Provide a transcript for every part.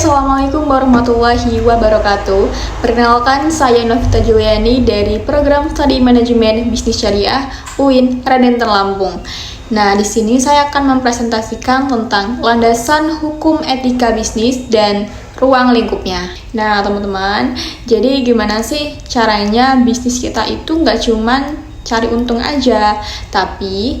Assalamualaikum warahmatullahi wabarakatuh. Perkenalkan, saya Novita Juliani dari Program Studi Manajemen Bisnis Syariah UIN Raden Lampung. Nah, di sini saya akan mempresentasikan tentang landasan hukum etika bisnis dan ruang lingkupnya. Nah, teman-teman, jadi gimana sih caranya bisnis kita itu nggak cuman cari untung aja, tapi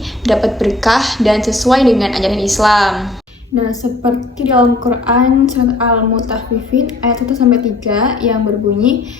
dapat berkah dan sesuai dengan ajaran Islam. Nah, seperti di dalam Quran surat Al-Mutaffifin ayat 1-3 yang berbunyi,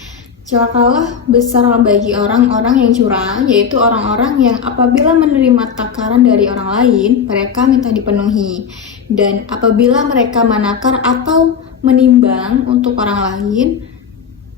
celakalah besar bagi orang-orang yang curang, yaitu orang-orang yang apabila menerima takaran dari orang lain, mereka minta dipenuhi. Dan apabila mereka menakar atau menimbang untuk orang lain,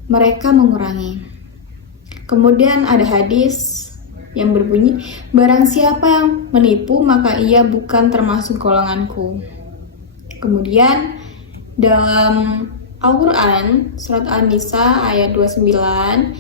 mereka mengurangi. Kemudian ada hadis yang berbunyi, barang siapa yang menipu, maka ia bukan termasuk golonganku. Kemudian dalam Al-Quran surat An-Nisa ayat 29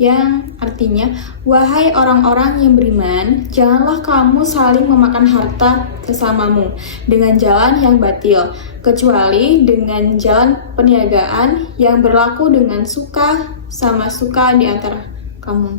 yang artinya, wahai orang-orang yang beriman, janganlah kamu saling memakan harta sesamamu dengan jalan yang batil, kecuali dengan jalan perniagaan yang berlaku dengan suka sama suka di antara kamu.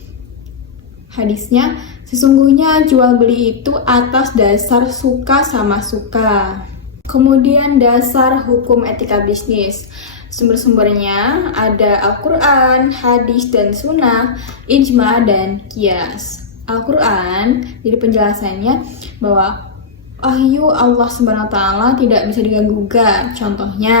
Hadisnya, sesungguhnya jual beli itu atas dasar suka sama suka. Kemudian dasar hukum etika bisnis. Sumber-sumbernya ada Al-Quran, hadis dan sunnah, ijma dan qiyas. Al-Quran, jadi penjelasannya bahwa wahyu Allah SWT tidak bisa diganggu-gugat. Contohnya,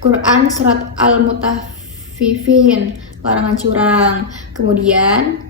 Quran surat Al-Mutaffifin, larangan curang. Kemudian,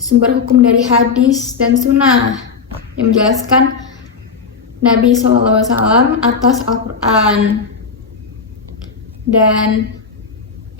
sumber hukum dari hadis dan sunnah yang menjelaskan Nabi SAW atas Al-Quran, dan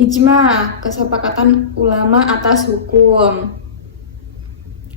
ijma, kesepakatan ulama atas hukum.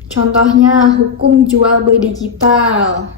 Contohnya hukum jual beli digital.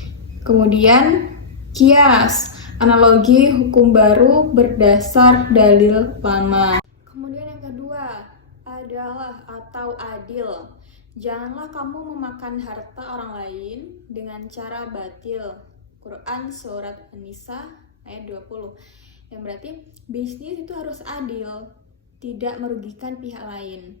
Kemudian qiyas, analogi hukum baru berdasar dalil lama. Kemudian yang kedua adalah atau adil. Janganlah kamu memakan harta orang lain dengan cara batil. Quran surat An-Nisa ayat 20. Yang berarti bisnis itu harus adil, tidak merugikan pihak lain,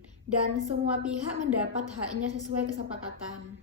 dan semua pihak mendapat haknya sesuai kesepakatan.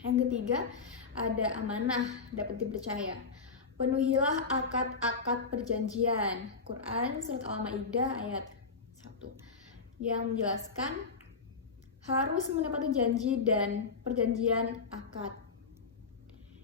Yang ketiga, ada amanah, dapat dipercaya. Penuhilah akad-akad perjanjian. Quran surat Al-Maidah ayat 1 yang menjelaskan harus menepati janji dan perjanjian akad,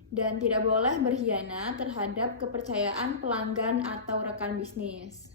dan tidak boleh berkhianat terhadap kepercayaan pelanggan atau rekan bisnis.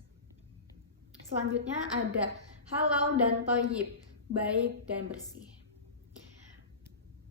Selanjutnya ada halal dan thayyib, baik dan bersih.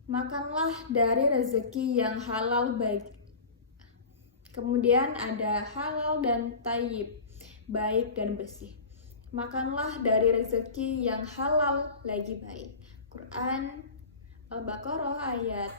Makanlah dari rezeki yang halal baik. Kemudian ada halal dan thayyib, baik dan bersih. Makanlah dari rezeki yang halal lagi baik. Quran Al-Baqarah ayat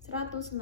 116.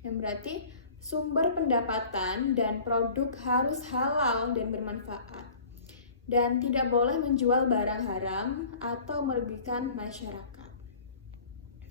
Yang berarti sumber pendapatan dan produk harus halal dan bermanfaat, dan tidak boleh menjual barang haram atau merugikan masyarakat.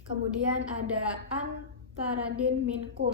Kemudian ada antaradin minkum,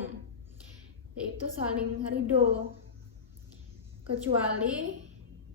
yaitu saling ridho, kecuali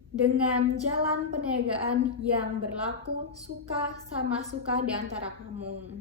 dengan jalan perniagaan yang berlaku suka sama suka di antara kamu.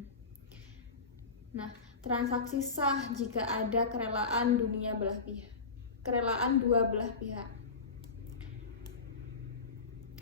Nah, transaksi sah jika ada kerelaan dua belah pihak.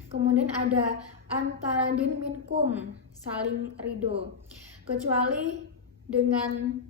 Kemudian ada antaradin minkum, saling ridho, kecuali dengan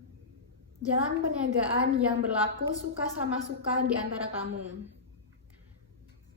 jalan perniagaan yang berlaku suka sama suka di antara kamu.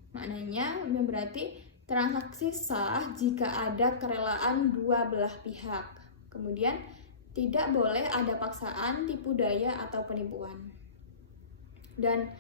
Maknanya berarti transaksi sah jika ada kerelaan dua belah pihak. Kemudian tidak boleh ada paksaan, tipu daya atau penipuan. Dan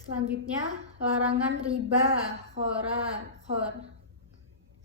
selanjutnya larangan riba,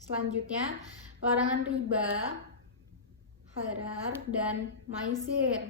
Selanjutnya larangan riba, gharar dan maisir.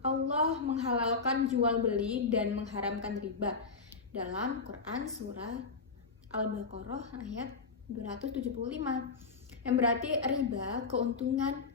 Allah menghalalkan jual beli dan mengharamkan riba dalam Quran surah Al-Baqarah ayat 275. Yang berarti riba keuntungan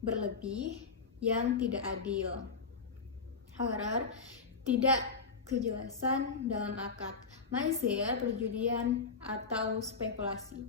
berlebih yang tidak adil. Horor, tidak kejelasan dalam akad, maizir, perjudian, atau spekulasi.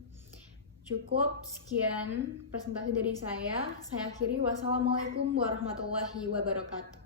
Cukup sekian presentasi dari saya. Saya akhiri. Wassalamualaikum warahmatullahi wabarakatuh.